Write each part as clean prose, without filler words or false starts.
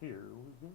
Here we go.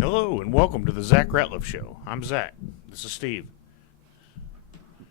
Hello and welcome to the Zach Ratliff Show. I'm Zach. This is Steve.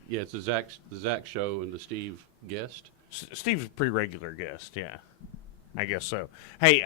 Yeah, it's the Zach show and the Steve guest. Steve's a pretty regular guest, yeah. I guess so. Hey,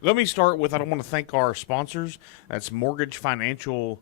let me start with, I want to thank our sponsors. That's Mortgage Financial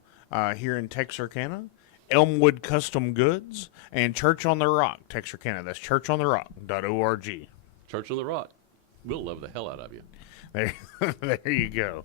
here in Texarkana, Elmwood Custom Goods, and Church on the Rock, Texarkana. That's churchontherock.org. Church on the Rock. We'll love the hell out of you. There you go.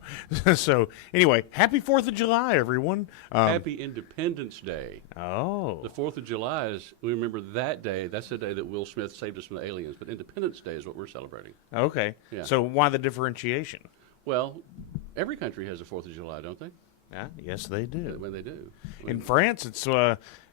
So, anyway, happy 4th of July, everyone. Happy Independence Day. Oh. The 4th of July is, we remember that day. That's the day that Will Smith saved us from the aliens. But Independence Day is what we're celebrating. Okay. Yeah. So, why the differentiation? Well, every country has a 4th of July, don't they? Yes, they do. When they do. In France, it's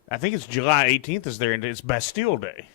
I think it's July 18th is there, and it's Bastille Day.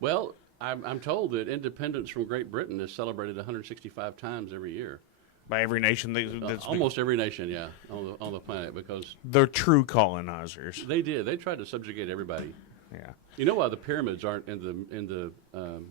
Well, I'm told that independence from Great Britain is celebrated 165 times every year. By every nation that's Almost every nation, yeah, on the planet, because they're true colonizers. they did. They tried to subjugate everybody. Yeah. You know why the pyramids aren't in the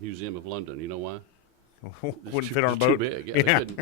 Museum of London? You know why? Wouldn't fit on a Too boat. big. Yeah, Yeah, they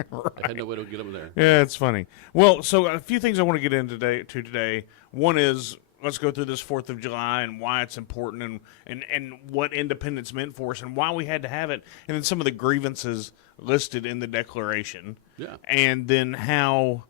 had no way to get them there. Yeah, it's funny. Well, so a few things I want to get into today. One is, let's go through this 4th of July and why it's important and what independence meant for us and why we had to have it, and then some of the grievances listed in the Declaration. Yeah. And then how,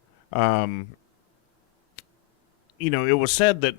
it was said that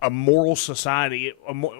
a moral society,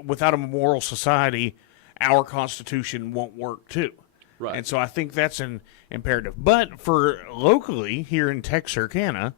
without a moral society, our Constitution won't work too. Right. And so I think that's an imperative. But for locally here in Texarkana,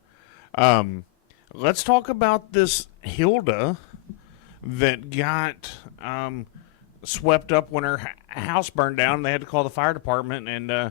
let's talk about this Hilda that got swept up when her house burned down. They had to call the fire department and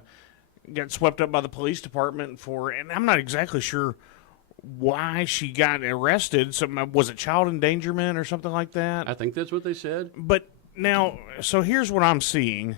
got swept up by the police department and I'm not exactly sure why she got arrested. Was it child endangerment or something like that? I think that's what they said. But now, so here's what I'm seeing.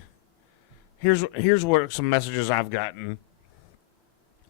Here's what some messages I've gotten.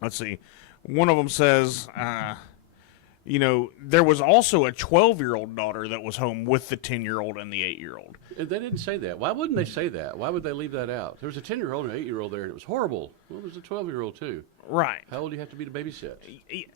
Let's see. One of them says, there was also a 12-year-old daughter that was home with the 10-year-old and the 8-year-old. They didn't say that. Why wouldn't they say that? Why would they leave that out? There was a 10-year-old and an 8-year-old there, and it was horrible. Well, there was a 12-year-old, too. Right. How old do you have to be to babysit?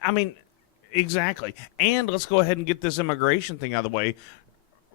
I mean, exactly. And let's go ahead and get this immigration thing out of the way.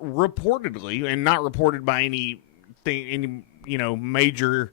Reportedly, and not reported by any major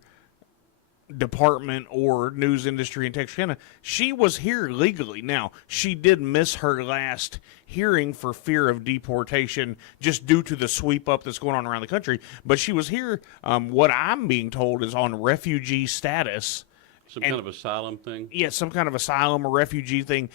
department or news industry in Texarkana, she was here legally. Now, she did miss her last hearing for fear of deportation just due to the sweep up that's going on around the country, but she was here, what I'm being told is on refugee status. Some kind of asylum thing? Yeah, some kind of asylum or refugee thing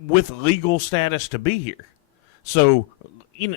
with legal status to be here. So,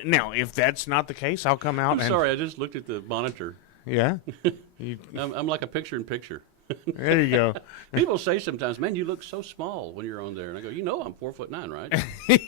now, if that's not the case, I'll come out. I'm sorry, I just looked at the monitor. Yeah? I'm like a picture-in-picture. There you go. People say sometimes, man, you look so small when you're on there. And I go, I'm 4'9", right?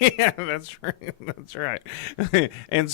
Yeah, that's right. That's right. And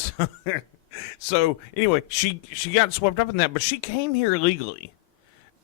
so anyway, she got swept up in that, but she came here legally.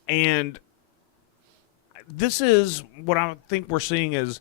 And this is what I think we're seeing is,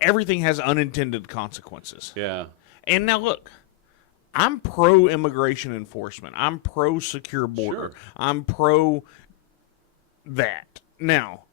everything has unintended consequences. Yeah. And now look, I'm pro-immigration enforcement. I'm pro-secure border. Sure. I'm pro that. Now,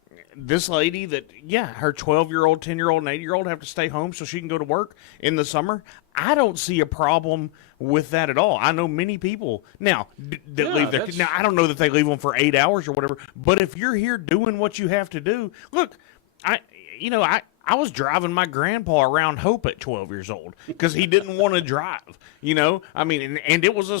this lady that, her 12-year-old, 10-year-old, and 8-year-old have to stay home so she can go to work in the summer, I don't see a problem with that at all. I know many people now that leave their kids. Now, I don't know that they leave them for 8 hours or whatever, but if you're here doing what you have to do, look, I was driving my grandpa around Hope at 12 years old because he didn't want to drive, I mean, and it was a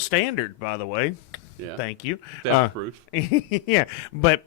standard, by the way. Yeah. Thank you. That's proof. Yeah, but,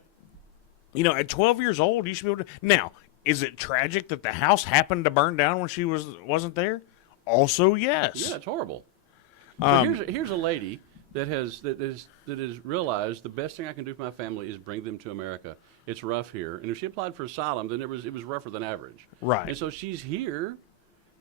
at 12 years old, you should be able to. Now, is it tragic that the house happened to burn down when she wasn't there? Also, yes. Yeah, it's horrible. But here's a lady that has realized the best thing I can do for my family is bring them to America. It's rough here, and if she applied for asylum, then it was rougher than average. Right. And so she's here,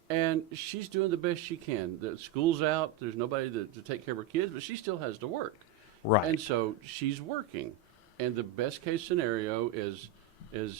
and she's doing the best she can. The school's out. There's nobody to take care of her kids, but she still has to work. Right. And so she's working, and the best case scenario is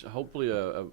hopefully a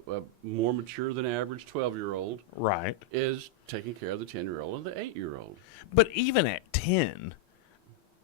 more mature than average 12-year-old. Right. Is taking care of the 10-year-old and the 8-year-old. But even at 10,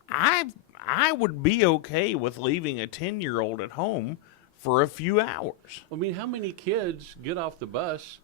I I would be okay with leaving a 10-year-old at home for a few hours. I mean, how many kids get off the bus,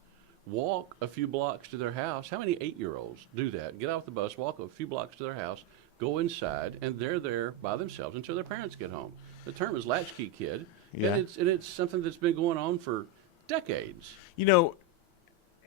walk a few blocks to their house? How many 8-year-olds do that? Get off the bus, walk a few blocks to their house, go inside, and they're there by themselves until their parents get home. The term is latchkey kid, Yeah. and it's something that's been going on for decades. You know,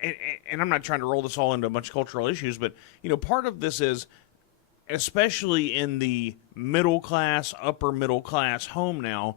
and I'm not trying to roll this all into a bunch of cultural issues, but, you know, part of this is, especially in the middle class, upper middle class home now,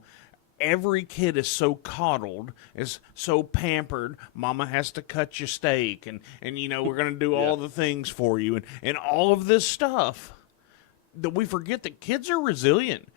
every kid is so coddled, is so pampered. Mama has to cut you steak, and you know, we're going to do all the things for you, and all of this stuff, that we forget that kids are resilient.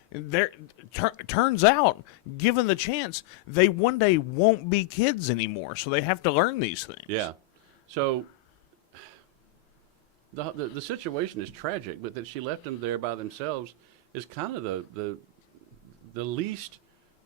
Turns out, given the chance, they one day won't be kids anymore, so they have to learn these things. Yeah. So the situation is tragic, but that she left them there by themselves is kind of the least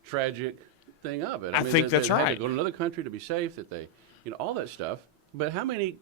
tragic thing of it. I mean, think they that's had right. to go to another country to be safe, that they, you know, all that stuff. But how many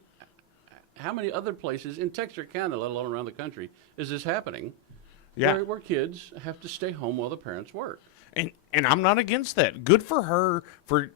other places in Texarkana, let alone around the country, is this happening? Yeah. Where kids have to stay home while the parents work. And I'm not against that. Good for her for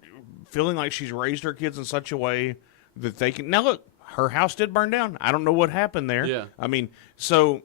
feeling like she's raised her kids in such a way that they can. Now look, her house did burn down. I don't know what happened there. Yeah. I mean, so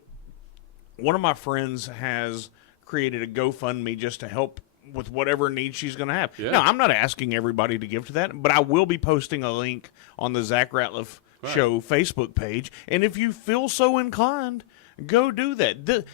one of my friends has created a GoFundMe just to help with whatever needs she's going to have. Yeah. Now, I'm not asking everybody to give to that, but I will be posting a link on the Zach Ratliff Show Facebook page. And if you feel so inclined, go do that.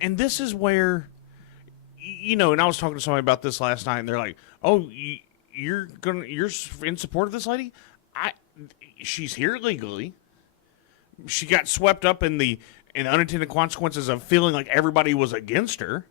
And this is where, you know, and I was talking to somebody about this last night, and they're like, "Oh, you're in support of this lady?" She's here legally. She got swept up in the unintended consequences of feeling like everybody was against her.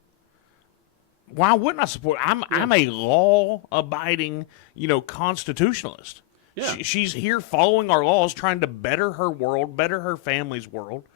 Why wouldn't I support? I'm a law-abiding, you know, constitutionalist. Yeah. She's here following our laws, trying to better her world, better her family's world.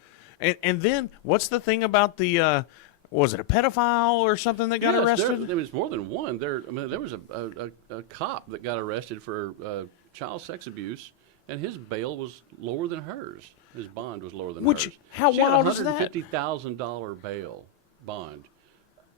And then what's the thing about the was it a pedophile or something that got arrested? There was more than one. There was a cop that got arrested for child sex abuse, and his bail was lower than hers. His bond was lower than hers. How she had wild is that? $150,000 bail bond,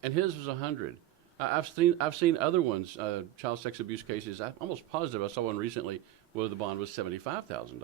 and his was $100,000. I've seen other ones, child sex abuse cases. I'm almost positive I saw one recently where the bond was $75,000.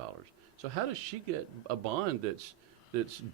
So how does she get a bond that's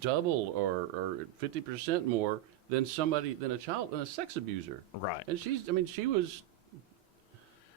double or 50% more than a sex abuser? Right. And she was.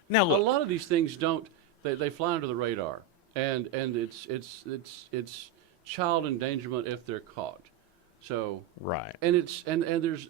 Now look, a lot of these things they fly under the radar, and it's child endangerment if they're caught. So right. And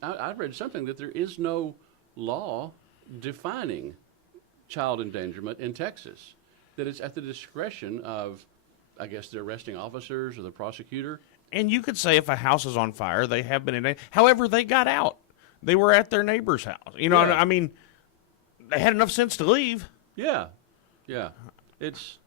I've read something that there is no law defining child endangerment in Texas, that it's at the discretion of, I guess, the arresting officers or the prosecutor. And you could say if a house is on fire, they have been in. However, they got out. They were at their neighbor's house. You know, Yeah. I mean, they had enough sense to leave. Yeah, yeah. It's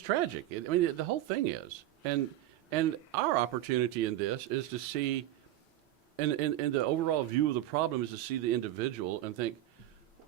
tragic. The whole thing is, and our opportunity in this is to see, and the overall view of the problem is to see the individual and think,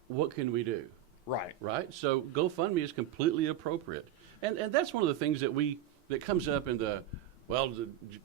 what can we do? Right. Right. So GoFundMe is completely appropriate, and that's one of the things that comes up in the. Well,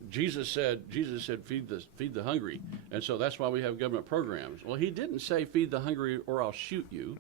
Jesus said feed the hungry, and so that's why we have government programs. Well, he didn't say feed the hungry or I'll shoot you,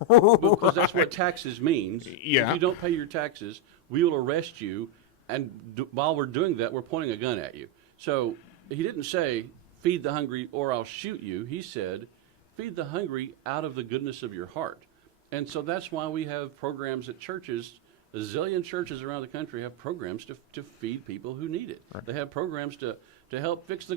because that's what taxes means. Yeah. If you don't pay your taxes, we will arrest you, and while we're doing that, we're pointing a gun at you. So he didn't say feed the hungry or I'll shoot you. He said feed the hungry out of the goodness of your heart, and so that's why we have programs at churches. A zillion churches around the country have programs to feed people who need it. Right. They have programs to help fix the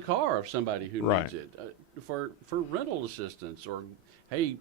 car of somebody who needs it, for rental assistance, or, hey,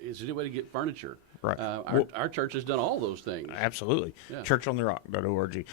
is there any way to get furniture? Right. Our church has done all those things. Absolutely. Yeah. Churchontherock.org.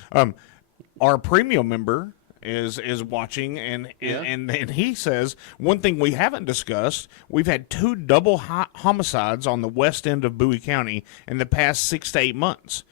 Our premium member is watching, and he says, one thing we haven't discussed, we've had 2 double homicides on the west end of Bowie County in the past 6 to 8 months.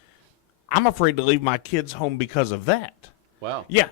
I'm afraid to leave my kids home because of that. Wow. Yeah.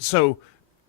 So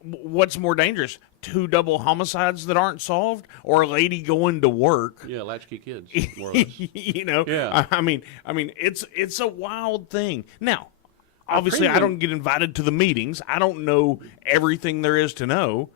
what's more dangerous? 2 double homicides that aren't solved, or a lady going to work? Yeah, latchkey kids, more or less. You know? Yeah. I mean, it's a wild thing. Now, obviously, I don't get invited to the meetings. I don't know everything there is to know.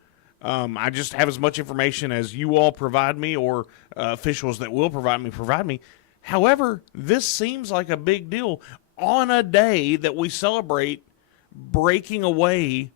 I just have as much information as you all provide me, or officials that will provide me. However, this seems like a big deal on a day that we celebrate breaking away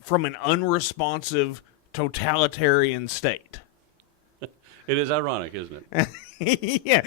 from an unresponsive totalitarian state. It is ironic, isn't it? Yeah,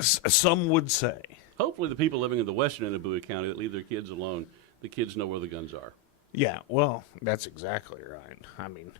some would say. Hopefully, the people living in the western end of Bowie County that leave their kids alone, the kids know where the guns are. Yeah, well, that's exactly right. I mean,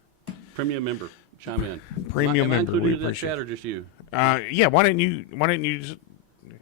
Premium member, chime in. Premium am I member, included we in that appreciate chat or just you? yeah. Why didn't you just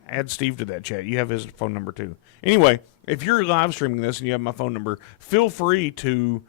add Steve to that chat? You have his phone number too. Anyway, if you're live streaming this and you have my phone number, feel free to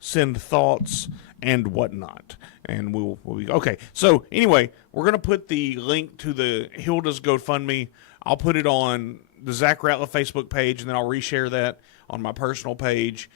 send thoughts and whatnot, and we'll be okay. So anyway, we're gonna put the link to the Hilda's GoFundMe. I'll put it on the Zach Ratliff Facebook page, and then I'll reshare that on my personal page.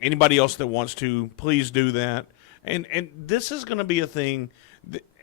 Anybody else that wants to, please do that. And this is going to be a thing,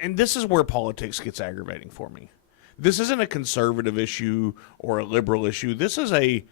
and this is where politics gets aggravating for me. This isn't a conservative issue or a liberal issue. This is a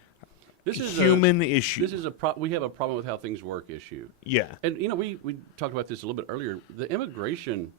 human issue. This is we have a problem with how things work issue. Yeah. And we talked about this a little bit earlier. The immigration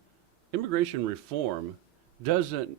reform doesn't.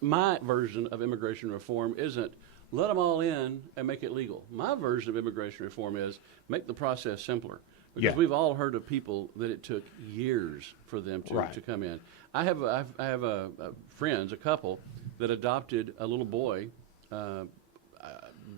My version of immigration reform isn't let them all in and make it legal. My version of immigration reform is make the process simpler. Because we've all heard of people that it took years for them to come in. I have friends, a couple, that adopted a little boy,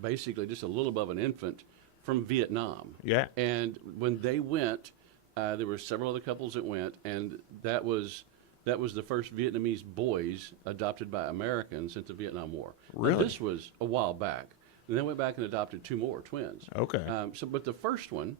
basically just a little above an infant, from Vietnam. Yeah. And when they went, there were several other couples that went, and that was the first Vietnamese boys adopted by Americans since the Vietnam War. Really? Now, this was a while back. And then went back and adopted 2 more twins. Okay. But the first one,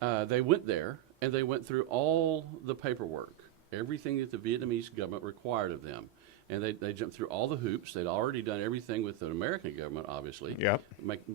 they went there, and they went through all the paperwork, everything that the Vietnamese government required of them. And they jumped through all the hoops. They'd already done everything with the American government, obviously. Yep.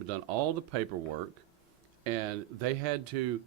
Done all the paperwork. And they had to,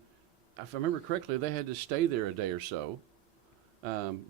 if I remember correctly, they had to stay there a day or so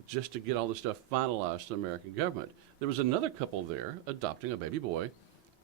just to get all the stuff finalized to the American government. There was another couple there adopting a baby boy,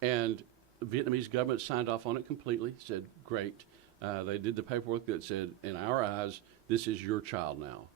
and the Vietnamese government signed off on it completely, said, great. They did the paperwork that said, in our eyes, this is your child now.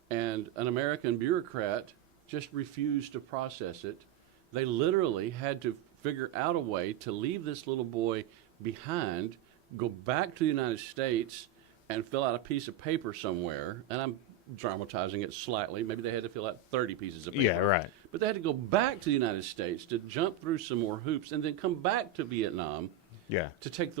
And an American bureaucrat just refused to process it. They literally had to figure out a way to leave this little boy behind, go back to the United States, and fill out a piece of paper somewhere. And I'm dramatizing it slightly. Maybe they had to fill out 30 pieces of paper. Yeah, right. But they had to go back to the United States to jump through some more hoops and then come back to Vietnam to take the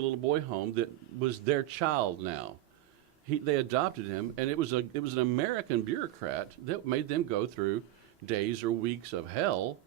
little boy home that was their child now. They adopted him, and it was an American bureaucrat that made them go through days or weeks of hell.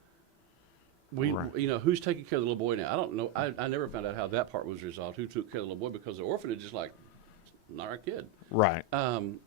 Who's taking care of the little boy now? I don't know. I never found out how that part was resolved. Who took care of the little boy, because the orphanage is like, not our kid. Right. And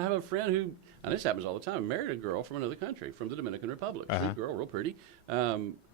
I have a friend who, and this happens all the time, married a girl from another country, from the Dominican Republic. Sweet girl, real pretty.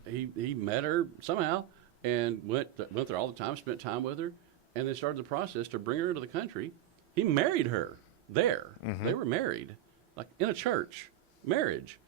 He met her somehow and went there all the time, spent time with her, and they started the process to bring her into the country. He married her there. They were married, like in a church marriage.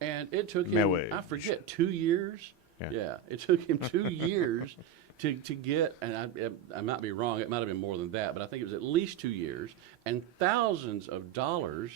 And it took him, I forget, 2 years? Yeah. It took him 2 years to get, and I might be wrong, it might have been more than that, but I think it was at least 2 years, and thousands of dollars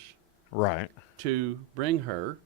to bring her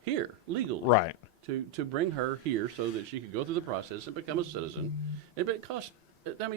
here legally. Right. To bring her here so that she could go through the process and become a citizen. But it cost,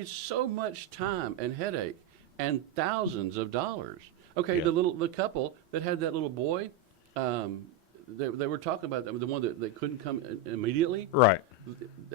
so much time and headache and thousands of dollars. Okay, the couple that had that little boy, they were talking about the one that couldn't come immediately. Right.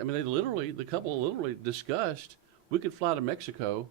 I mean, the couple literally discussed, we could fly to Mexico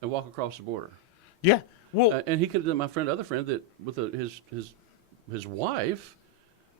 and walk across the border. Yeah. Well, and he could have, my other friend that with his wife,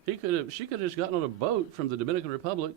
she could have just gotten on a boat from the Dominican Republic,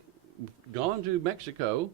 gone to Mexico,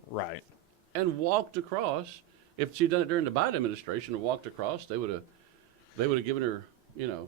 and walked across. If she'd done it during the Biden administration and walked across, they would have given her,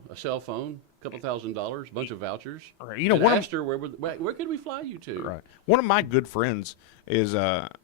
a cell phone, a couple $1,000s, a bunch of vouchers. Right. And asked her where could we fly you to? Right. One of my good friends is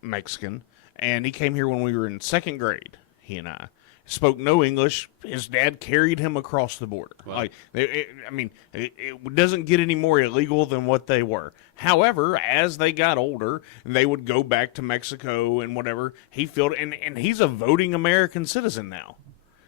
Mexican, and he came here when we were in second grade. he and I. Spoke no English. His dad carried him across the border. Wow. Like, it doesn't get any more illegal than what they were. However, as they got older, and they would go back to Mexico and whatever, he felt, and he's a voting American citizen now,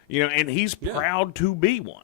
and he's proud to be one.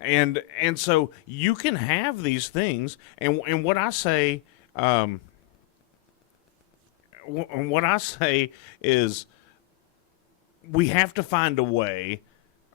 And so you can have these things, and what I say, is, we have to find a way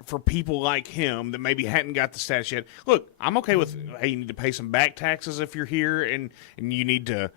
for people like him that maybe hadn't got the status yet. Look, I'm okay with, hey, you need to pay some back taxes if you're here, and you need to,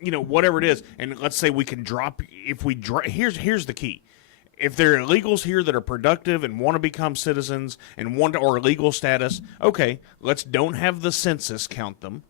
whatever it is. And let's say we can drop, here's the key. If there are illegals here that are productive and want to become citizens and or legal status, okay, let's don't have the census count them.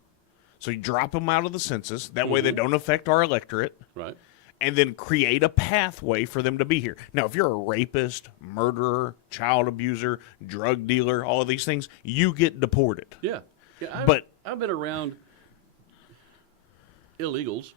So you drop them out of the census. That way they don't affect our electorate. Right. And then create a pathway for them to be here. Now, if you're a rapist, murderer, child abuser, drug dealer, all of these things, you get deported. Yeah. I've been around illegals.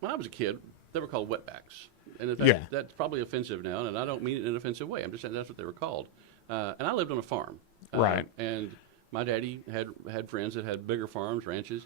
When I was a kid, they were called wetbacks. And in fact, that's probably offensive now, and I don't mean it in an offensive way. I'm just saying that's what they were called. And I lived on a farm. Right. And my daddy had friends that had bigger farms, ranches.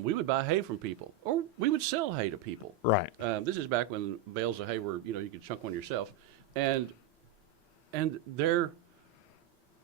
We would buy hay from people, or we would sell hay to people. Right. This is back when bales of hay were, you could chunk one yourself, and their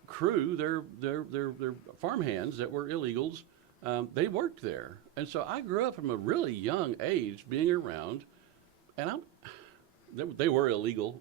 crew, their farm hands that were illegals, they worked there, and so I grew up from a really young age being around, and they were illegal.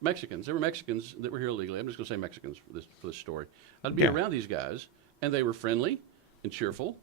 Mexicans. There were Mexicans that were here illegally. I'm just going to say Mexicans for this story. I'd be around these guys, and they were friendly and cheerful.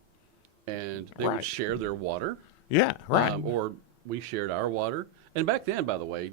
And they would share their water. Yeah, right. Or we shared our water. And back then, by the way,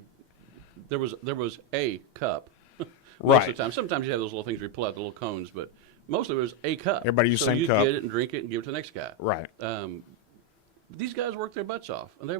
there was a cup. Most of the time. Sometimes you have those little things where you pull out the little cones, but mostly it was a cup. Everybody used the same cup. So you get it and drink it and give it to the next guy. Right. These guys worked their butts off, and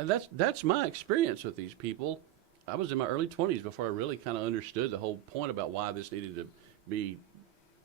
that's my experience with these people. I was in my early 20s before I really kind of understood the whole point about why this needed to be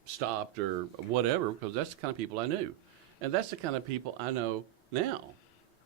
stopped or whatever, because that's the kind of people I knew. And that's the kind of people I know now.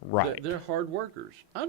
Right. They're hard workers. I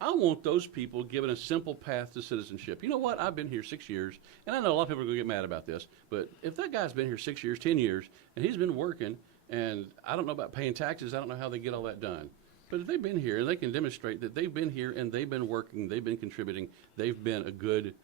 want those people given a simple path to citizenship. You know what? I've been here 6 years, and I know a lot of people are going to get mad about this, but if that guy's been here 6 years, 10 years, and he's been working, and I don't know about paying taxes, I don't know how they get all that done. But if they've been here and they can demonstrate that they've been here and they've been working, they've been contributing, they've been a good,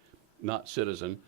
not citizen,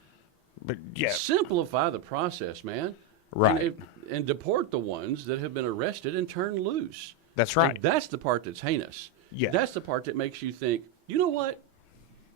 but simplify the process, man. Right. And deport the ones that have been arrested and turned loose. That's right. And that's the part that's heinous. Yeah. That's the part that makes you think, you know what?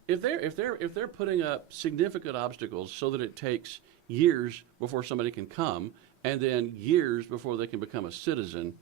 If they're putting up significant obstacles so that it takes years before somebody can come, and then years before they can become a citizen,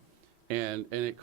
and it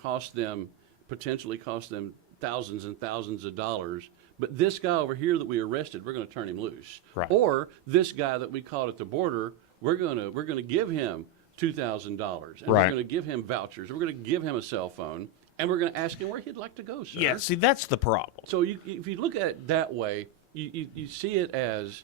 potentially costs them thousands and thousands of dollars. But this guy over here that we arrested, we're going to turn him loose. Right. Or this guy that we caught at the border, we're going to give him $2,000, and we're going to give him vouchers, and we're going to give him a cell phone, and we're going to ask him where he'd like to go, sir. Yeah, see, that's the problem. So if you look at it that way, you see it as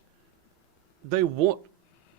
they want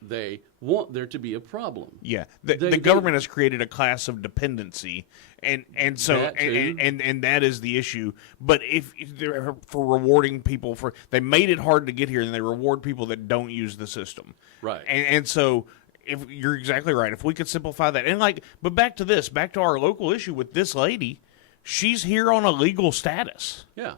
there to be a problem. Yeah, the government has created a class of dependency, and so and that is the issue. But if they're for rewarding people they made it hard to get here, and they reward people that don't use the system. Right. And so if you're exactly right, if we could simplify that, but back to our local issue with this lady, she's here on a legal status. Yeah.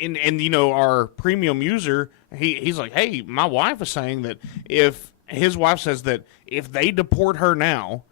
And our premium user, he's like, hey, my wife is saying that if his wife says that if they deport her now,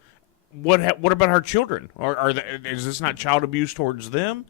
what about her children? Is this not child abuse towards them?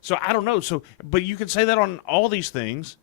So I don't know. So, but you can say that on all these things.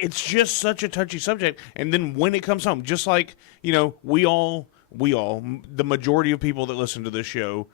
It's just such a touchy subject. And then when it comes home, just like, we all, the majority of people that listen to this show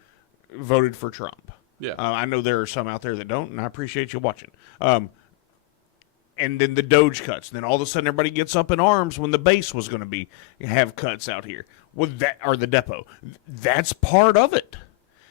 voted for Trump. Yeah. I know there are some out there that don't, and I appreciate you watching. And then the Doge cuts. Then all of a sudden everybody gets up in arms when the base was going to have cuts out here. Or the depot. That's part of it.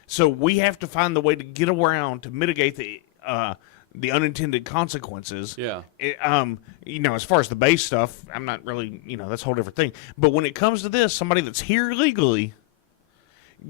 So we have to find the way to get around to mitigate the unintended consequences. Yeah. As far as the base stuff, I'm not really, that's a whole different thing. But when it comes to this, somebody that's here illegally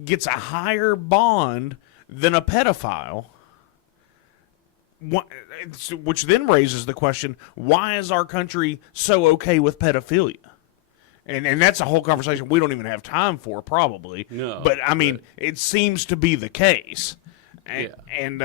gets a higher bond than a pedophile. which then raises the question: why is our country so okay with pedophilia? And that's a whole conversation we don't even have time for, probably. No, but I mean, it seems to be the case, and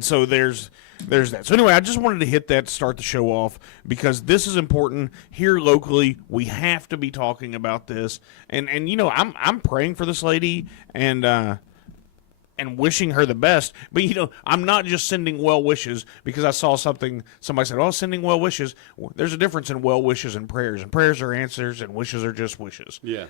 so there's that. So anyway, I just wanted to hit that to start the show off because this is important here locally. We have to be talking about this, and I'm praying for this lady and wishing her the best. But, I'm not just sending well wishes because I saw somebody said, oh, sending well wishes. Well, there's a difference in well wishes and prayers. And prayers are answers and wishes are just wishes. Yeah.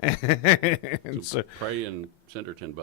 And so pray and send her $10.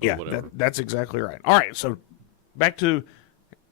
Yeah, that's exactly right. All right, so back to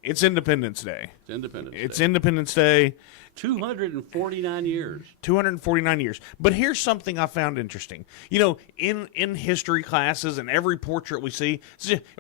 it's Independence Day. It's Independence Day. 249 years. 249 years. But here's something I found interesting. In history classes and every portrait we see,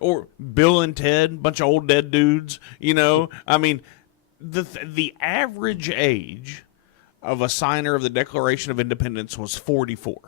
or Bill and Ted, bunch of old dead dudes, I mean, the average age of a signer of the Declaration of Independence was 44.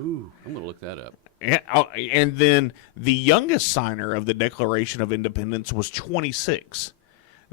Ooh, I'm going to look that up. And then the youngest signer of the Declaration of Independence was 26.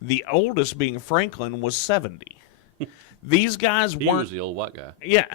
The oldest, being Franklin, was 70. These guys weren't. He was the old white guy. Yeah,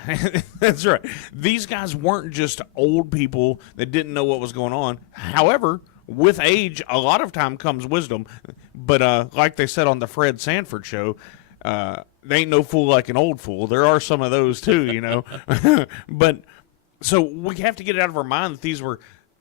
that's right. These guys weren't just old people that didn't know what was going on. However, with age, a lot of time comes wisdom. But like they said on the Fred Sanford show, they ain't no fool like an old fool. There are some of those too, But so we have to get it out of our mind that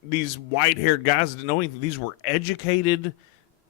these white-haired guys that didn't know anything. These were educated,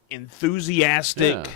enthusiastic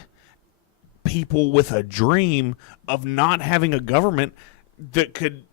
people with a dream of not having a government that could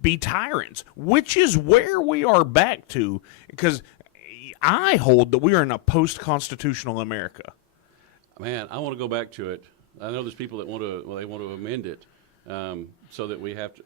be tyrants, which is where we are back to, because I hold that we are in a post-constitutional America. Man, I want to go back to it. I know there's people that want to amend it so that we have to.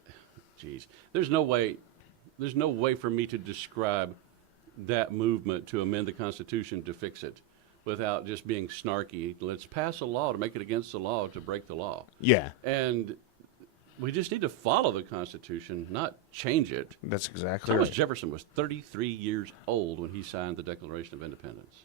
Geez, there's no way for me to describe that movement to amend the Constitution to fix it without just being snarky. Let's pass a law to make it against the law to break the law. Yeah. And we just need to follow the Constitution, not change it. That's exactly Thomas right. Jefferson was 33 years old when he signed the Declaration of Independence.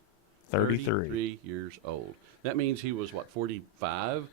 33 years old. That means he was, 45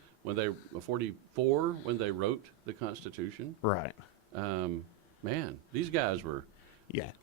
44 when they wrote the Constitution? Right. Man, these guys were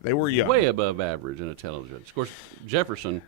they were young. way above average in intelligence. Of course, Jefferson,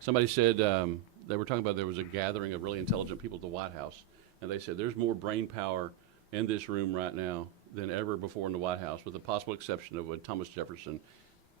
somebody said they were talking about there was a gathering of really intelligent people at the White House, and they said there's more brain power in this room right now than ever before in the White House, with the possible exception of when Thomas Jefferson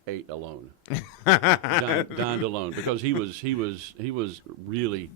ate alone, dined alone, because he was really.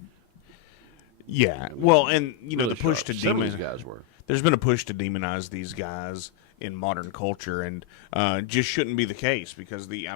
Yeah, well, and really the push sharp. to Several of demonize these guys were. There's been a push to demonize these guys in modern culture, and just shouldn't be the case because these,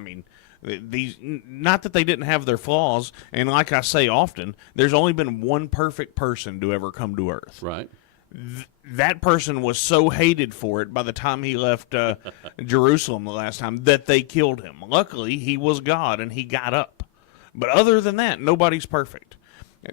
not that they didn't have their flaws, and like I say often, there's only been one perfect person to ever come to Earth. Right. That person was so hated for it by the time he left Jerusalem the last time that they killed him. Luckily, he was God and he got up. But other than that, nobody's perfect.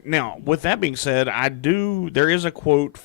Now, with that being said, there is a quote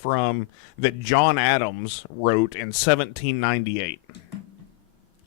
that John Adams wrote in 1798.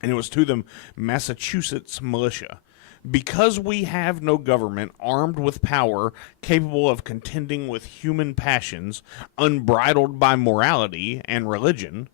And it was to the Massachusetts militia. Because we have no government armed with power capable of contending with human passions, unbridled by morality and religion,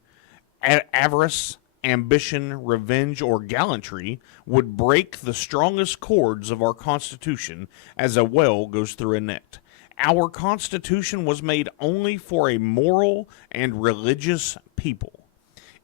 avarice, ambition, revenge, or gallantry would break the strongest cords of our Constitution as a well goes through a net. Our Constitution was made only for a moral and religious people.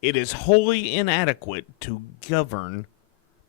It is wholly inadequate to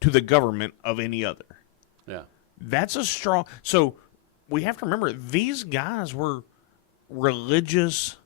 the government of any other. Yeah. That's a strong. So we have to remember these guys were religious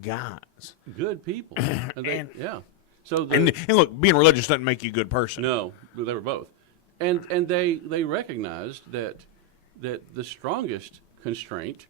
guys. Good people. Yeah. So And look, being religious doesn't make you a good person. No, they were both, and they recognized that the strongest constraint,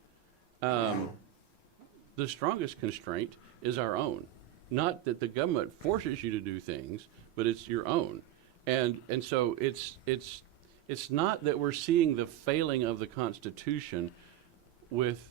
is our own. Not that the government forces you to do things, but it's your own, and so it's not that we're seeing the failing of the Constitution with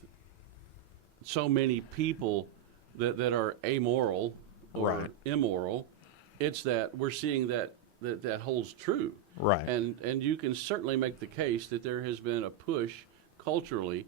so many people that are amoral or immoral. It's that we're seeing that holds true. Right. And you can certainly make the case that there has been a push culturally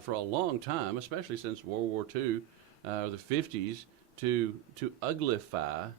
for a long time, especially since World War II or the 50s, to uglify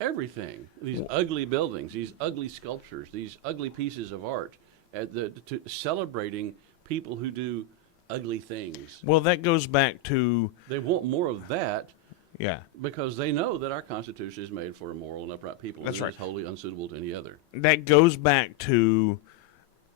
everything. These ugly buildings, these ugly sculptures, these ugly pieces of art, to celebrating people who do ugly things. Well, that goes back to, They want more of that yeah, because they know that our Constitution is made for a moral and upright people. That's and right. It's wholly unsuitable to any other. that goes back to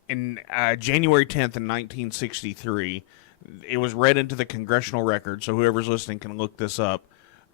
in January 10th in 1963. It was read into the congressional record, so whoever's listening can look this up.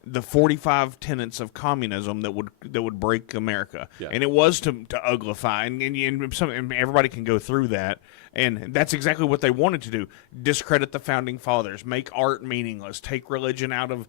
The 45 tenets of communism that would break America, Yeah. and it was to uglify, and everybody can go through that, and that's exactly what they wanted to do: discredit the founding fathers, make art meaningless, take religion out of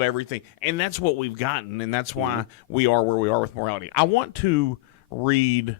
everything, and that's what we've gotten, and that's why we are where we are with morality. I want to read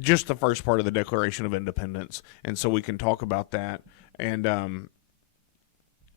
just the first part of the Declaration of Independence, and so we can talk about that, and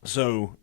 so.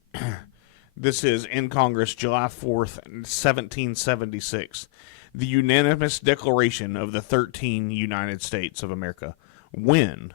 This is in Congress, July 4th, 1776. The unanimous declaration of the 13 United States of America. When,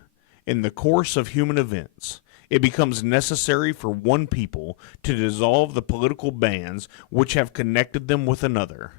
in the course of human events, it becomes necessary for one people to dissolve the political bands which have connected them with another,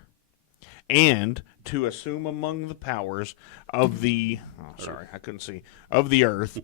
and to assume among the powers of the of the earth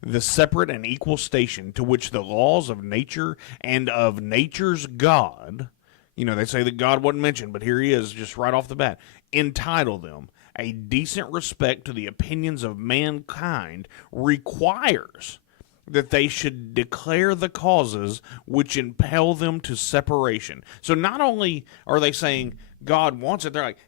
the separate and equal station to which the laws of nature and of nature's God, they say that God wasn't mentioned, but here he is just right off the bat, entitle them. A decent respect to the opinions of mankind requires that they should declare the causes which impel them to separation. So not only are they saying God wants it, they're like,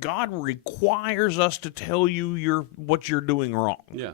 God requires us to tell you what you're doing wrong. Yeah.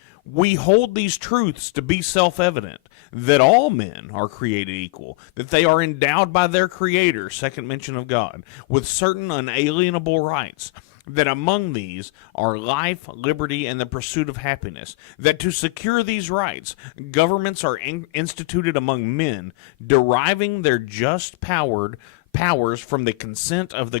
We hold these truths to be self-evident, that all men are created equal, that they are endowed by their Creator, second mention of God, with certain unalienable rights, that among these are life, liberty, and the pursuit of happiness, that to secure these rights, governments are instituted among men, deriving their just powers from the consent of the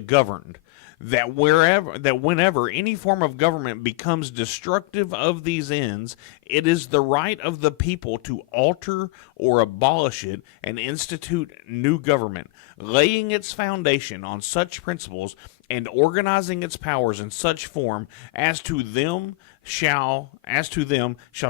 governed, that whenever any form of government becomes destructive of these ends, it is the right of the people to alter or abolish it and institute new government, laying its foundation on such principles and organizing its powers in such form as to them shall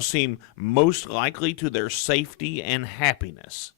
seem most likely to their safety and happiness.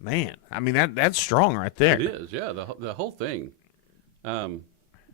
Man, I mean that's strong right there. It is, yeah. The whole thing.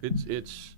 It's.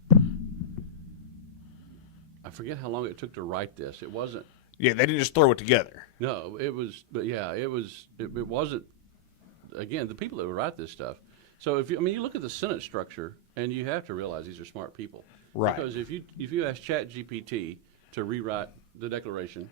I forget how long it took to write this. It wasn't. Yeah, they didn't just throw it together. No, it was. But yeah, it was. It wasn't. Again, the people that would write this stuff. So you look at the Senate structure, and you have to realize these are smart people. Right. Because if you ask ChatGPT to rewrite the Declaration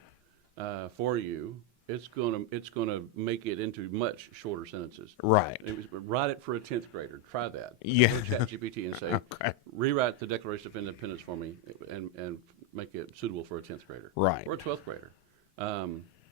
for you, it's gonna make it into much shorter sentences. Right. Write it for a 10th grader. Try that. Yeah. Go to ChatGPT and say, Okay. rewrite the Declaration of Independence for me, and make it suitable for a 10th grader. Right. Or a 12th grader.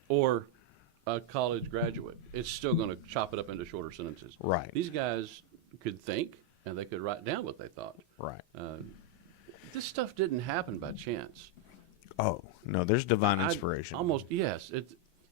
Or a college graduate. It's still going to chop it up into shorter sentences. Right. These guys could think, and they could write down what they thought. Right. This stuff didn't happen by chance. Oh no, there's divine inspiration. Yes.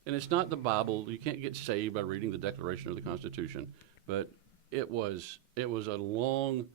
And it's not the Bible. You can't get saved by reading the Declaration or the Constitution. But it was a long.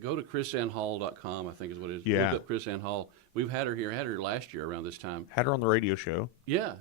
Go to chrisannhall.com, I think is what it is. Yeah. Look up Chris Ann Hall. We've had her here. Had her last year around this time. Had her on the radio show. Yeah.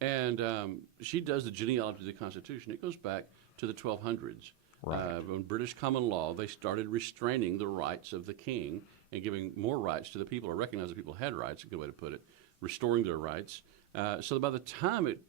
And she does the genealogy of the Constitution. It goes back to the 1200s. Right. When British common law, they started restraining the rights of the king and giving more rights to the people, or recognizing that people had rights, a good way to put it, restoring their rights. So by the time it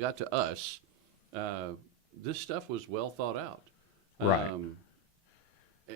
got to us, this stuff was well thought out. Right.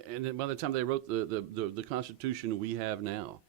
And then by the time they wrote the Constitution we have now,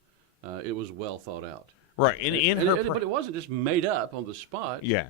it was well thought out. Right. But it wasn't just made up on the spot. Yeah.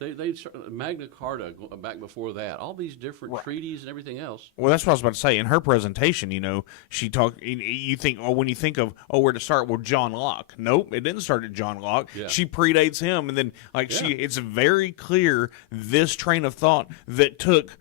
They Magna Carta back before that, all these different treaties and everything else. Well, that's what I was about to say. In her presentation, she talked. You think, when you think of, where to start? Well, John Locke. Nope, it didn't start at John Locke. Yeah. She predates him, and then it's very clear this train of thought that took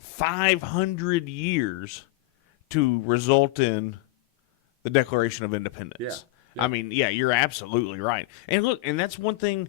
500 years to result in the Declaration of Independence. Yeah. Yeah. I mean, yeah, you're absolutely right. And look, and that's one thing,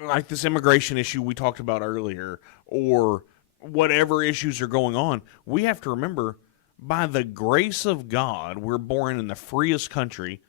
like this immigration issue we talked about earlier, or whatever issues are going on, we have to remember, by the grace of God, we're born in the freest country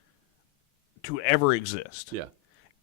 to ever exist. Yeah.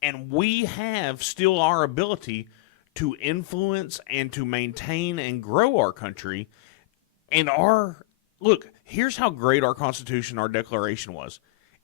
And we have still our ability to influence and to maintain and grow our country. And look, here's how great our Constitution, our Declaration was.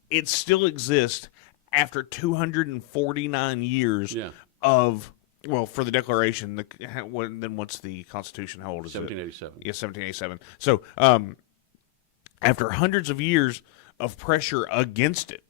It still exists after 249 years Yeah. of, well, for the Declaration, then what's the Constitution? How old is it? 1787. Yeah, 1787. So, after hundreds of years of pressure against it,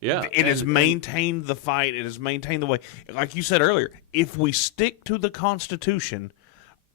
Yeah. it has maintained the fight. It has maintained the way. Like you said earlier, if we stick to the Constitution,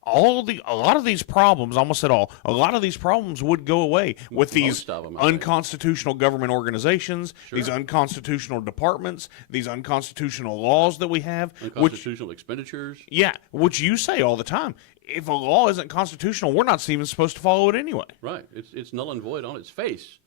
a lot of these problems, almost at all, a lot of these problems would go away with these Most of them, I think. unconstitutional government organizations, these unconstitutional departments, these unconstitutional laws that we have, which, Unconstitutional expenditures. yeah, which you say all the time. If a law isn't constitutional, we're not even supposed to follow it anyway. Right. It's null and void on its face.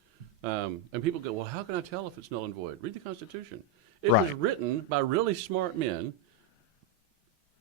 And people go, well, how can I tell if it's null and void? Read the Constitution. It was Right. written by really smart men,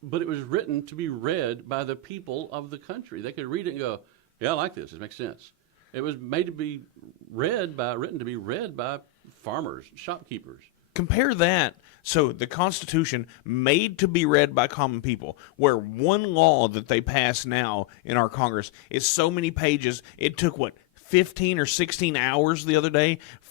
but it was written to be read by the people of the country. They could read it and go, yeah, I like this. It makes sense. It was made to be written to be read by farmers, shopkeepers. Compare that. So the Constitution made to be read by common people, where one law that they pass now in our Congress is so many pages. It took, 15 or 16 hours the other day,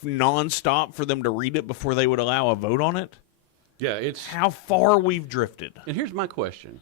nonstop, for them to read it before they would allow a vote on it? Yeah, it's How far we've drifted. And here's my question.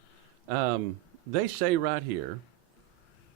They say right here,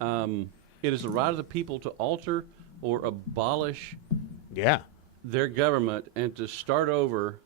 it is the right of the people to alter or abolish Yeah. their government and to start over,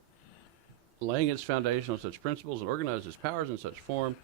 laying its foundation on such principles and organize its powers in such form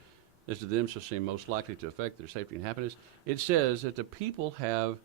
as to them shall seem most likely to affect their safety and happiness. It says that the people have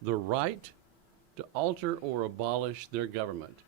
the right to alter or abolish their government.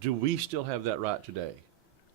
Do we still have that right today?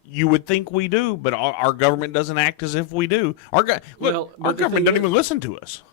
You would think we do, but our government doesn't act as if we do. Our Well, but our the government thing doesn't even is- listen to us.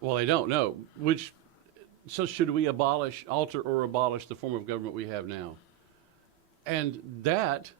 Well, they don't know. So should we alter or abolish the form of government we have now? And that,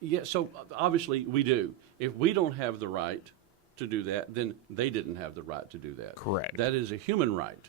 yeah, so obviously we do. If we don't have the right to do that, then they didn't have the right to do that. Correct. That is a human right.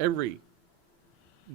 Every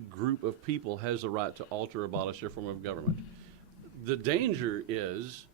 group of people has the right to alter or abolish their form of government. The danger is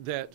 that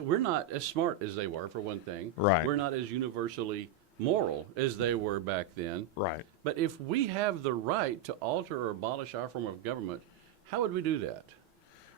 we're not as smart as they were, for one thing. Right. We're not as universally moral as they were back then. Right. But if we have the right to alter or abolish our form of government, how would we do that?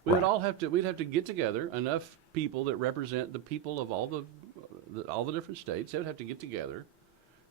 We'd have to get together, enough people that represent the people of all the different states. They would have to get together,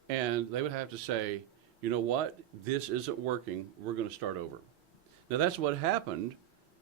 and they would have to say, you know what, this isn't working. We're going to start over. Now that's what happened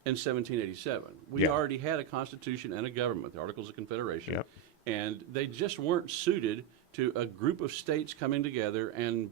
in 1787. We Yeah. already had a constitution and a government, the Articles of Confederation, Yep. and they just weren't suited to a group of states coming together and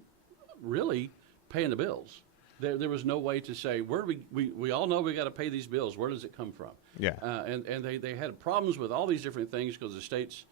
really paying the bills. There was no way to say, where do we all know we got to pay these bills. Where does it come from? Yeah. And they had problems with all these different things because the states.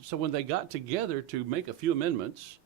So when they got together to make a few amendments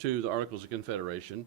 to the Articles of Confederation,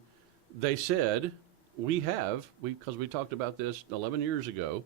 they said, because we talked about this 11 years ago,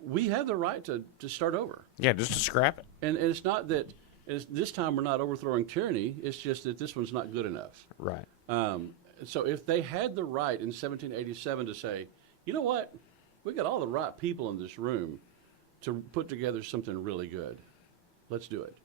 we have the right to start over. Yeah, just to scrap it. And it's not that this time we're not overthrowing tyranny. It's just that this one's not good enough. Right. So if they had the right in 1787 to say, you know what, we got all the right people in this room to put together something really good. Let's do it.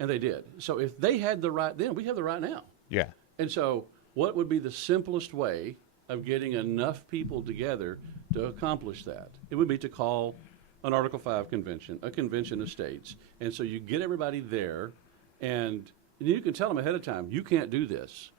And they did. So if they had the right then, we have the right now. Yeah. And so what would be the simplest way of getting enough people together to accomplish that? It would be to call an Article 5 convention, a convention of states. And so you get everybody there, and you can tell them ahead of time, you can't do this.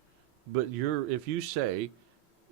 But if you say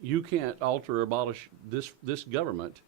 you can't alter or abolish this government,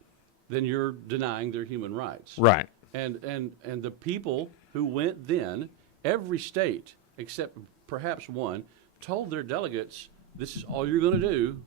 then you're denying their human rights. Right. And the people who went then, every state except perhaps one, told their delegates, this is all you're going to do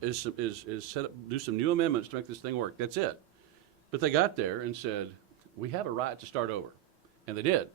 is do some new amendments to make this thing work. That's it. But they got there and said, we have a right to start over. And they did.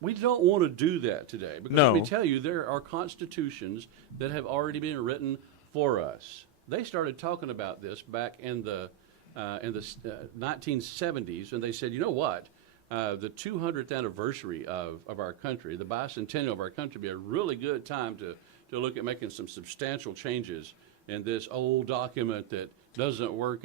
We don't want to do that today because No. let me tell you, there are constitutions that have already been written for us. They started talking about this back in the 1970s, and they said, you know what? The 200th anniversary of our country, the bicentennial of our country, would be a really good time to look at making some substantial changes in this old document that doesn't work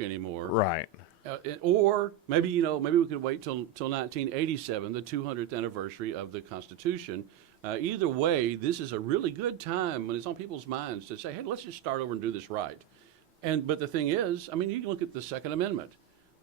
anymore. Right. Or maybe we could wait till 1987, the 200th anniversary of the Constitution. Either way, this is a really good time when it's on people's minds to say, hey, let's just start over and do this right. But the thing is, I mean, you can look at the Second Amendment,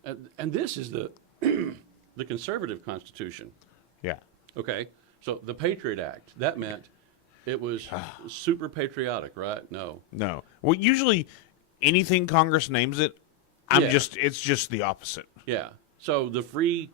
and this is the the conservative Constitution. Yeah. Okay, so the Patriot Act, that meant it was super patriotic, right? No. Well, usually anything Congress names it, Yeah. it's just the opposite. Yeah. So the free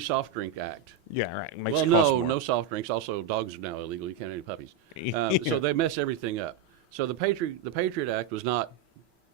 soft drink act. Yeah, right. It makes Well, it cost more. no soft drinks. Also, dogs are now illegal. You can't have any puppies. Yeah. So they mess everything up. So the Patriot Act was not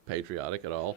patriotic at all.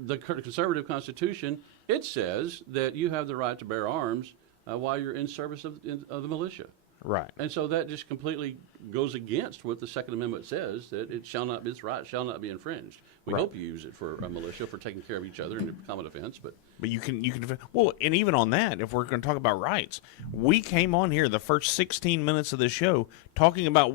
The conservative Constitution, it says that you have the right to bear arms while you're in service of the militia. Right. And so that just completely goes against what the Second Amendment says, that its right shall not be infringed. We Right. hope you use it for a militia, for taking care of each other in common defense, but But you can defend. Well, and even on that, if we're going to talk about rights, we came on here the first 16 minutes of the show talking about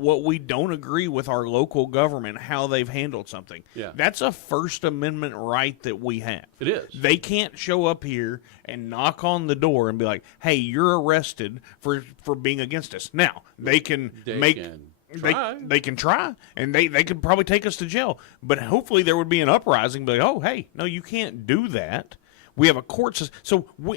what we don't agree with our local government, how they've handled something. Yeah. That's a First Amendment right that we have. it is. They can't show up here and knock on the door and be like, "Hey, you're arrested for being against us." Now they can They can try, and they could probably take us to jail. But hopefully there would be an uprising, be like, oh, hey, no, you can't do that. We have a court system. So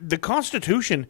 the Constitution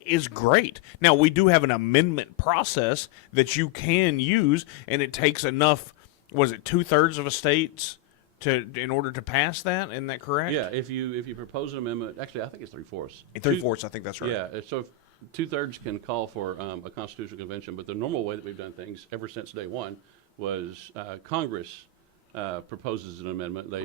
is great. Now, we do have an amendment process that you can use, and it takes enough, was it 2/3 of a state's in order to pass that? Isn't that correct? Yeah, if you propose an amendment, actually, I think it's 3/4. 3/4, I think that's right. Yeah, so if 2/3 can call for a constitutional convention, but the normal way that we've done things ever since day one was Congress proposes an amendment. They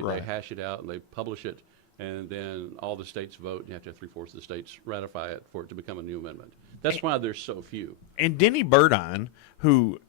hash it out and they publish it, and then all the states vote. And you have to have 3/4 of the states ratify it for it to become a new amendment. That's why there's so few. And Denny Burdine, who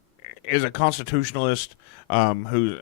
is a constitutionalist, who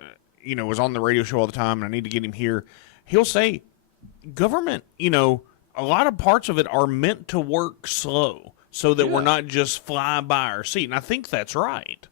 was on the radio show all the time, and I need to get him here, he'll say government, a lot of parts of it are meant to work slow so that we're not just fly by our seat. And I think that's right.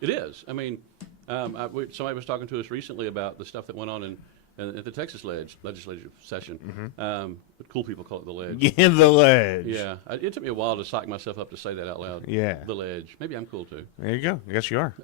It is. I mean, somebody was talking to us recently about the stuff that went on at the Texas legislative session. But cool people call it the ledge. Yeah, the ledge. Yeah. It took me a while to psych myself up to say that out loud. Yeah. The ledge. Maybe I'm cool too. There you go. I guess you are.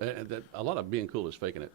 A lot of being cool is faking it.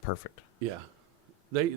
Perfect. Yeah. They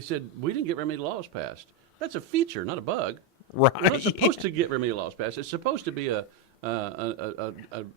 said, we didn't get very many laws passed. That's a feature, not a bug. Right. We're not supposed to get very many laws passed. It's supposed to be an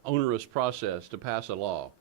onerous process to pass a law.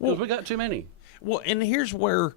Because we got too many. Well, and here's where,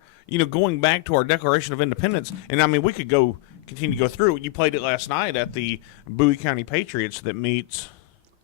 going back to our Declaration of Independence, and I mean, we could continue to go through it. You played it last night at the Bowie County Patriots that meets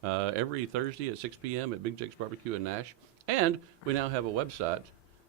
every Thursday at 6 p.m. at Big Jake's Barbecue in Nash. And we now have a website.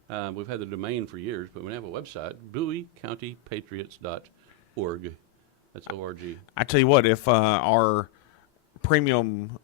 We've had the domain for years, but we have a website, BowieCountyPatriots.org. That's O-R-G. I tell you what, if our premium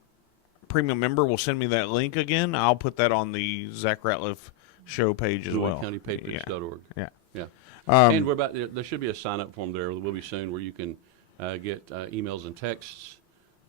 member will send me that link again, I'll put that on the Zach Ratliff show page as well. BowieCountyPatriots.org. Yeah. Yeah. And there should be a sign-up form there. There will be soon where you can get emails and texts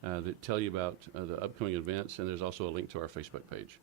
that tell you about the upcoming events, and there's also a link to our Facebook page.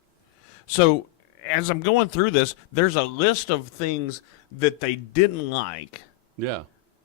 So as I'm going through this, there's a list of things that they didn't like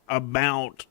about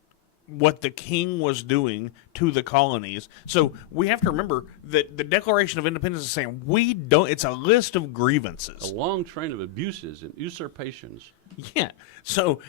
what the king was doing to the colonies. So we have to remember that the Declaration of Independence is saying it's a list of grievances. A long train of abuses and usurpations. Yeah. So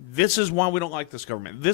this is why we don't like this government.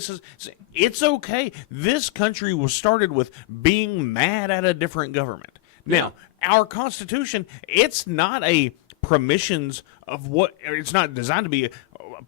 It's okay. This country was started with being mad at a different government. Now, our Constitution, it's not a permissions of it's not designed to be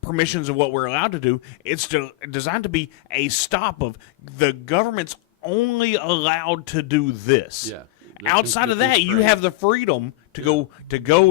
permissions of what we're allowed to do. It's designed to be a stop of the government's only allowed to do this. Yeah. Outside of that, you have the freedom to go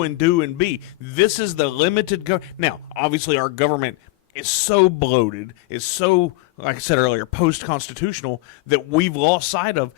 and do and be. This is the limited Now, obviously, our government is so bloated, is so, like I said earlier, post-constitutional that we've lost sight of.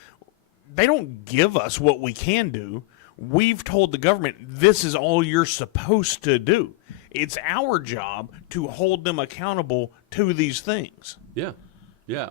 They don't give us what we can do. we've told the government this is all you're supposed to do. It's our job to hold them accountable to these things. Yeah, yeah.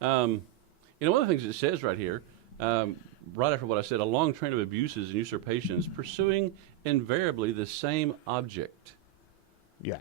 One of the things it says right here, right after what I said, a long train of abuses and usurpations pursuing invariably the same object. Yeah.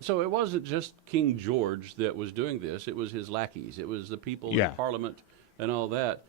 So it wasn't just King George that was doing this. It was his lackeys. It was the people in Parliament and all that.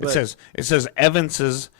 It says evinces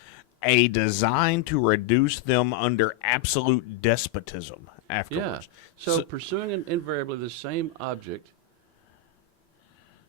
a design to reduce them under absolute despotism afterwards. Yeah. So pursuing invariably the same object.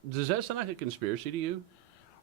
Does that sound like a conspiracy to you?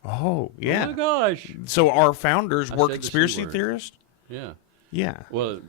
Oh, yeah. Oh, my gosh. So our founders were said the C conspiracy word. theorists? Yeah. Yeah. Well,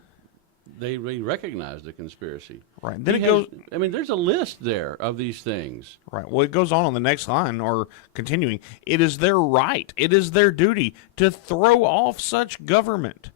they recognized the conspiracy. Right. Then He it goes... I mean, there's a list there of these things. Right. Well, it goes on the next line, or continuing. It is their right, it is their duty to throw off such government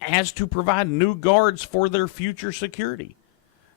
as to provide new guards for their future security.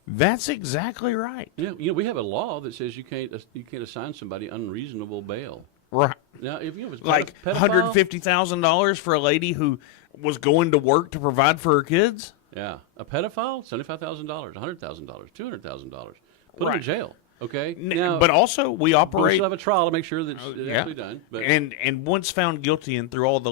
That's exactly right. Yeah, we have a law that says you can't assign somebody unreasonable bail. Right. Now, if you have Like pedophile, $150,000 for a lady who was going to work to provide for her kids? yeah, a pedophile, $75,000, $100,000, $200,000, put him Right. in jail. Okay. But also, we we operate... still have a trial to make sure that it's actually done. But And once found guilty and through all the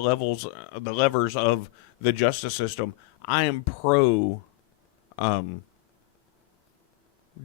levers of the justice system, I am pro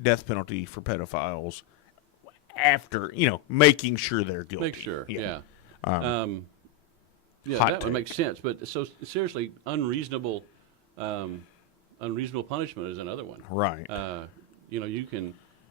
death penalty for pedophiles after, making sure they're guilty. make sure, yeah. Hot That take. would make sense. But so seriously, unreasonable punishment is another one. Right.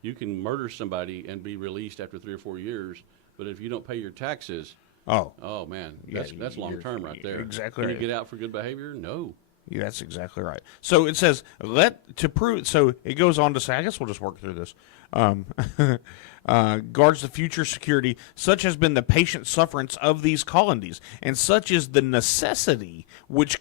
You can murder somebody and be released after 3 or 4 years, but if you don't pay your taxes, oh, man, Yeah, that's long term right there. exactly Can right. you get out for good behavior? No. yeah, that's exactly right. So it says, so it goes on to say, I guess we'll just work through this. Guards the future security, such has been the patient sufferance of these colonies, and such is the necessity which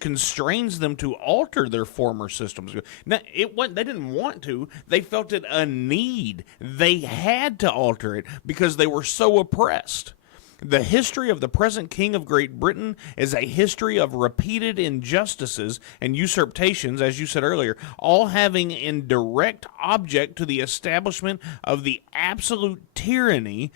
constrains them to alter their former systems. Now, they didn't want to. They felt it a need. They had to alter it because they were so oppressed. The history of the present King of Great Britain is a history of repeated injustices and usurpations, as you said earlier, all having in direct object to the establishment of the absolute tyranny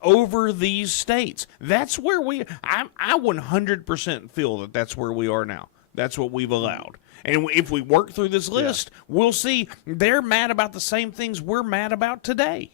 over these states. That's where I 100% feel that that's where we are now. That's what we've allowed. And if we work through this list, we'll see they're mad about the same things we're mad about today.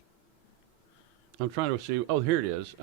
I'm trying to see. Oh, here it is.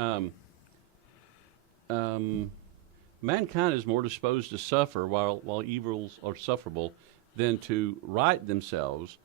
Mankind is more disposed to suffer while evils are sufferable than to right themselves.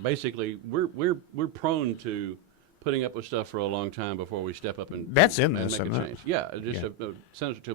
Basically, we're prone to putting up with stuff for a long time before we step up and That's in and this, make a isn't it? change. Yeah, just a sentence or two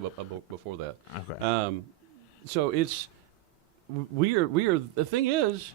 before that. Okay. So it's we are. The thing is,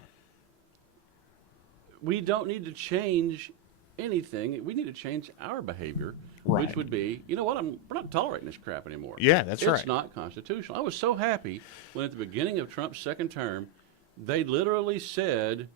we don't need to change anything. We need to change our behavior, Right. which would be, you know what? We're not tolerating this crap anymore. Yeah, that's right. It's not constitutional. I was so happy when at the beginning of Trump's second term, they literally said,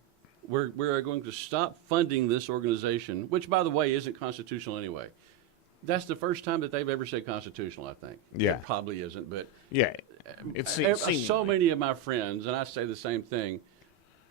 we're going to stop funding this organization, which, by the way, isn't constitutional anyway. That's the first time that they've ever said constitutional, I think. Yeah. It probably isn't, but Yeah. It's so many of my friends, and I say the same thing,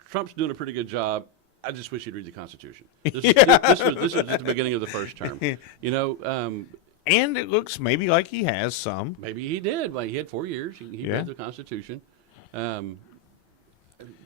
Trump's doing a pretty good job. I just wish he'd read the Constitution. This was just the beginning of the first term. And it looks maybe like he has some. Maybe he did. Well, he had 4 years. He read the Constitution.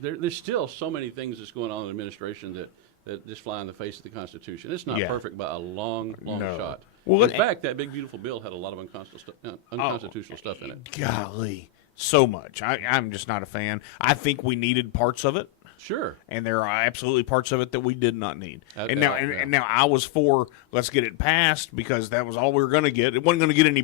There's still so many things that's going on in the administration that just fly in the face of the Constitution. It's not perfect by a long shot. Well, in fact, that big, beautiful bill had a lot of unconstitutional stuff in it. Golly, so much. I'm just not a fan. I think we needed parts of it. Sure. And there are absolutely parts of it that we did not need. And Yeah. now I was for let's get it passed because that was all we were going to get. It wasn't going to get any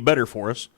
better for us.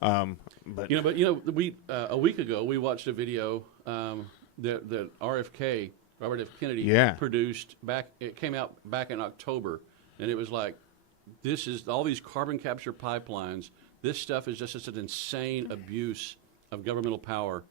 But we a week ago we watched a video that RFK, Robert F. Kennedy, produced back. It came out back in October, and it was like, this is all these carbon capture pipelines. This stuff is just an insane abuse of governmental power.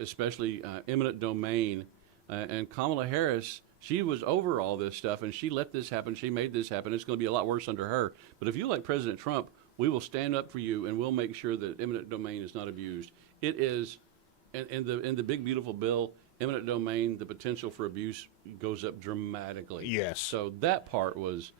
Especially eminent domain. And Kamala Harris, she was over all this stuff, and she let this happen. She made this happen. It's going to be a lot worse under her. But if you elect President Trump, We will stand up for you, and we'll make sure that eminent domain is not abused. It is, in the big beautiful bill, eminent domain, the potential for abuse goes up dramatically. Yes. So that part was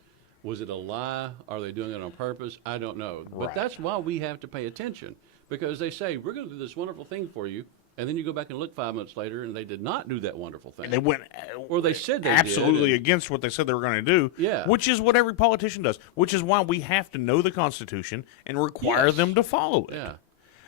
it a lie? Are they doing it on purpose? I don't know. But Right. that's why we have to pay attention, because they say, we're going to do this wonderful thing for you, and then you go back and look 5 minutes later, and they did not do that wonderful thing. They went Or they said they absolutely did, and- against what they said they were going to do. Yeah. Which is what every politician does. Which is why we have to know the Constitution and require Yes. them to follow it. Yeah.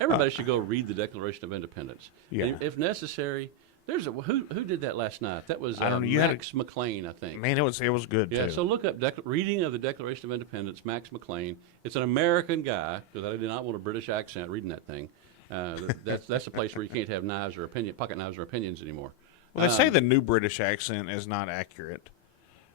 Everybody should go read the Declaration of Independence. Yeah. And if necessary, there's who did that last night? That was I don't know. You had Max McLean, I think. Man, it was good Yeah, too. so look up reading of the Declaration of Independence, Max McLean. It's an American guy, because I did not want a British accent reading that thing. That's a place where you can't have knives or pocket knives or opinions anymore. Well, they say the new British accent is not accurate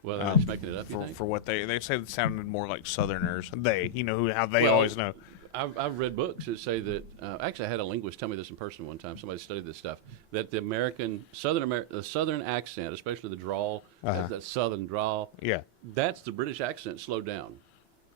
Well, they're just making it up, you for, think? for what they say. It sounded more like Southerners. They, how they Well, always know. I've read books that say that. Actually, I had a linguist tell me this in person one time. Somebody studied this stuff. That the Southern accent, especially the drawl, that Southern drawl, Yeah. that's the British accent slowed down.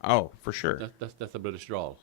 Oh, for sure. That's the British drawl.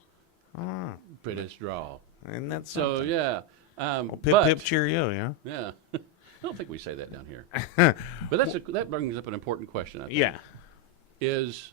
British drawl. And that's So something. yeah. Pip but, pip cheerio. Yeah. Yeah. I don't think we say that down here. But that brings up an important question, I think. Yeah. Is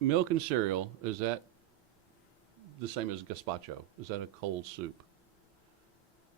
milk and cereal, is that the same as gazpacho? Is that a cold soup?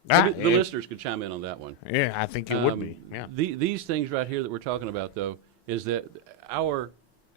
The listeners could chime in on that one. Yeah, I think it would be. Yeah. These things right here that we're talking about, though, is that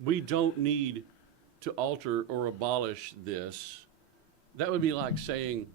we don't need to alter or abolish this. That would be like saying,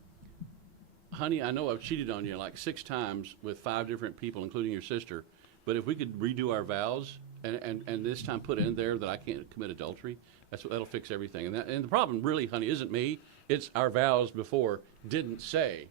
honey, I know I've cheated on you like 6 times with 5 different people, including your sister, but if we could redo our vows and this time put in there that I can't commit adultery, that'll fix everything. And the problem really, honey, isn't me. It's our vows before didn't say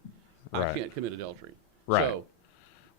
I Right. can't commit adultery. Right. So,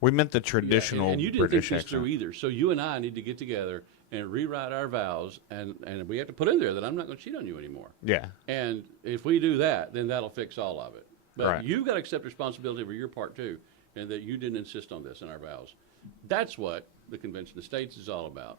We meant the yeah, traditional and you didn't British think this through accent. either. So you and I need to get together and rewrite our vows, and we have to put in there that I'm not going to cheat on you anymore. Yeah. And if we do that, then that'll fix all of it. But Right. you've got to accept responsibility for your part too, and that you didn't insist on this in our vows. That's what the Convention of States is all about.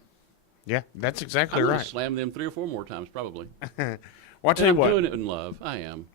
Yeah, that's exactly I'm going right. to slam them 3 or 4 more times probably. Well, I'll tell And you I'm what. doing it in love. I am.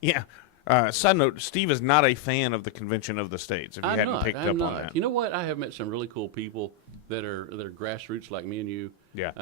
Yeah. Side note: Steve is not a fan of the Convention of the States. If you hadn't picked up on that, You know what? I have met some really cool people that are grassroots like me and you. Yeah.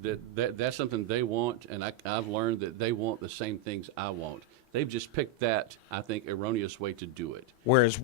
That's something they want, and I've learned that they want the same things I want. They've just picked that, I think, erroneous way to do it. whereas,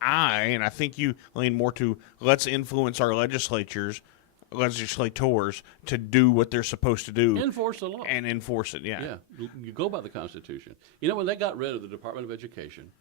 I think you lean more to let's influence our legislators to do what they're supposed to do Enforce the law. and enforce it. Yeah. Yeah, you go by the Constitution. You know, when they got rid of the Department of Education,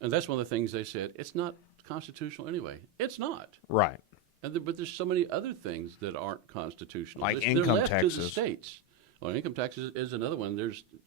and that's one of the things they said, it's not constitutional anyway. It's not. Right. But there's so many other things that aren't constitutional. Like They're income left to the taxes. states. Well, income taxes is another one.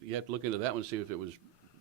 You have to look into that one and see if it was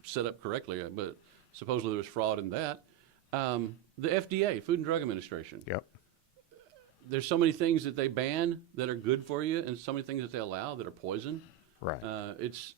set up correctly. But supposedly there was fraud in that. The FDA, Food and Drug Administration. Yep. There's so many things that they ban that are good for you, and so many things that they allow that are poison. Right. Which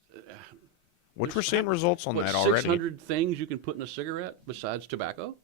we're it's seeing results on What, that already. 600 things you can put in a cigarette besides tobacco?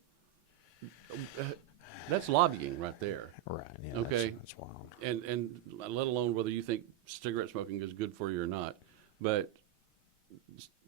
That's lobbying right there. Right. Yeah. Okay. That's wild. And let alone whether you think cigarette smoking is good for you or not. But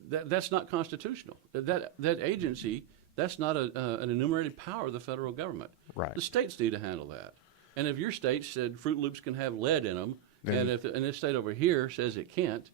that's not constitutional. That agency, that's not an enumerated power of the federal government. Right. The states need to handle that. And if your state said Fruit Loops can have lead in them, and if this state over here says it can't,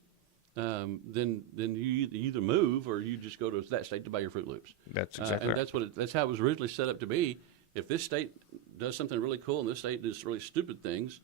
then you either move or you just go to that state to buy your Fruit Loops. That's exactly and right. that's how it was originally set up to be. If this state does something really cool and this state does really stupid things,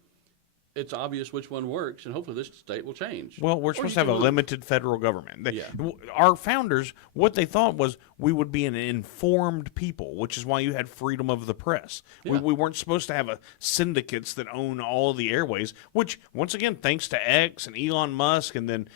it's obvious which one works, and hopefully this state will change. Well, we're Or supposed you to have can a move. limited federal government. Yeah. Our founders, what they thought was we would be an informed people, which is why you had freedom of the press. Yeah. We weren't supposed to have syndicates that own all of the airways, which, once again, thanks to X and Elon Musk and then,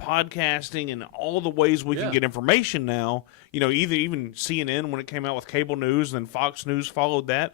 podcasting and all the ways we Yeah. can get information now, even CNN when it came out with cable news, and then Fox News followed that.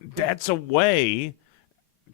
That's a way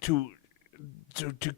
to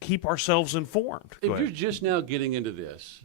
keep ourselves informed. Go If ahead. you're just now getting into this,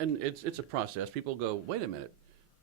and it's a process, people go, wait a minute,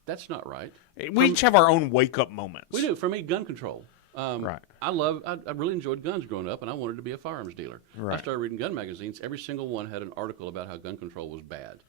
that's not right. We each have our own wake-up moments. We do. For me, gun control. Right. I really enjoyed guns growing up, and I wanted to be a firearms dealer. Right. I started reading gun magazines. Every single one had an article about how gun control was bad.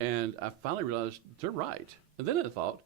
And I finally realized they're right. And then I thought,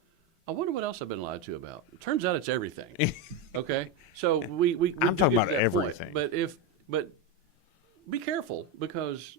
I wonder what else I've been lied to about. It turns out it's everything. Okay? So we I'm do talking get about to that point. everything. But be careful, because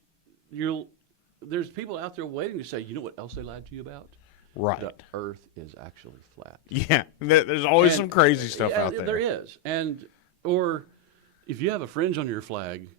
there's people out there waiting to say, you know what else they lied to you about? Right. The earth is actually flat. Yeah. There's always And, some crazy stuff out there. There is. Or if you have a fringe on your flag,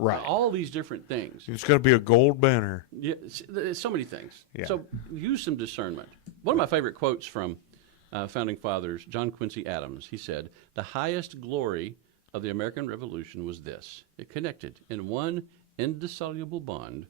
Right. all these different things. It's going to be a gold banner. Yeah, there's so many things. Yeah. So use some discernment. One of my favorite quotes from Founding Fathers, John Quincy Adams, he said, "The highest glory of the American Revolution was this: it connected in one indissoluble bond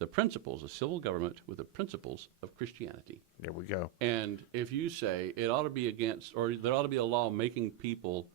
the principles of civil government with the principles of Christianity." There we go. And if you say it ought to be against, or there ought to be a law making people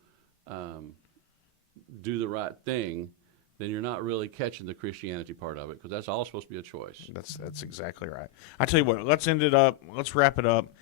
do the right thing, then you're not really catching the Christianity part of it, because that's all supposed to be a choice. That's exactly right. I tell you what, let's end it up. Let's wrap it up.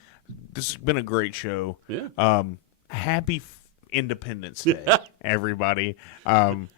This has been a great show. Yeah. Happy Independence Day, everybody. I'm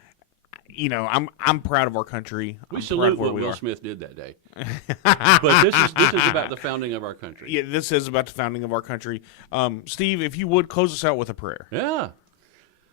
proud of our country. We I'm proud salute of where what we Will are. Smith did that day. But this is about the founding of our country. Yeah, this is about the founding of our country. Steve, if you would close us out with a prayer. Yeah.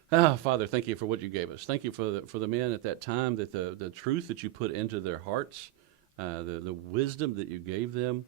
Father, thank you for what you gave us. Thank you for the men at that time, that the truth that you put into their hearts, the wisdom that you gave them.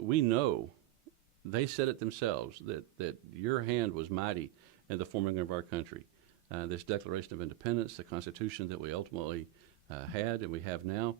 We know they said it themselves, that your hand was mighty in the forming of our country. This Declaration of Independence, the Constitution that we ultimately had and we have now,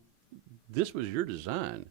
this was your design.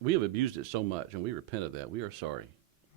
We have abused it so much, and we repent of that. We are sorry.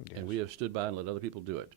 Yes. And we have stood by and let other people do it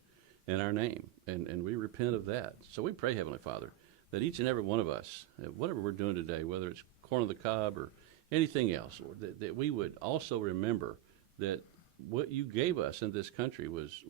in our name, and we repent of that. So we pray, Heavenly Father, that each and every one of us, whatever we're doing today, whether it's corn on the cob or anything else, or that we would also remember that what you gave us in this country was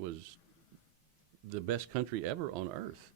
the best country ever on earth.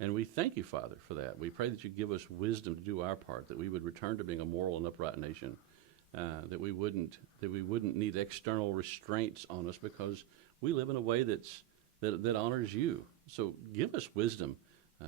And we thank you, Father, for that. We pray that you give us wisdom to do our part, that we would return to being a moral and upright nation, that we wouldn't need external restraints on us, because we live in a way that honors you. So give us wisdom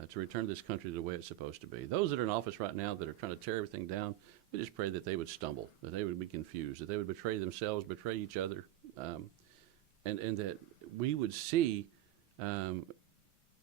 to return this country to the way it's supposed to be. Those that are in office right now that are trying to tear everything down, we just pray that they would stumble, that they would be confused, that they would betray themselves, betray each other, and that we would see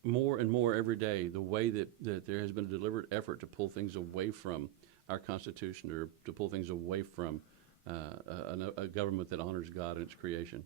more and more every day the way that there has been a deliberate effort to pull things away from our Constitution, or to pull things away from a government that honors God and its creation.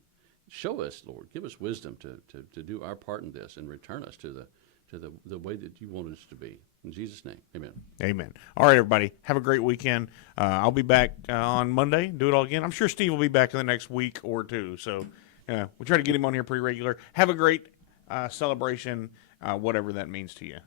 Show us, Lord, give us wisdom to do our part in this, and return us to the way that you want us to be. In Jesus' name, amen. Amen. All right, everybody. Have a great weekend. I'll be back on Monday. Do it all again. I'm sure Steve will be back in the next week or two. So we'll try to get him on here pretty regular. Have a great celebration, whatever that means to you.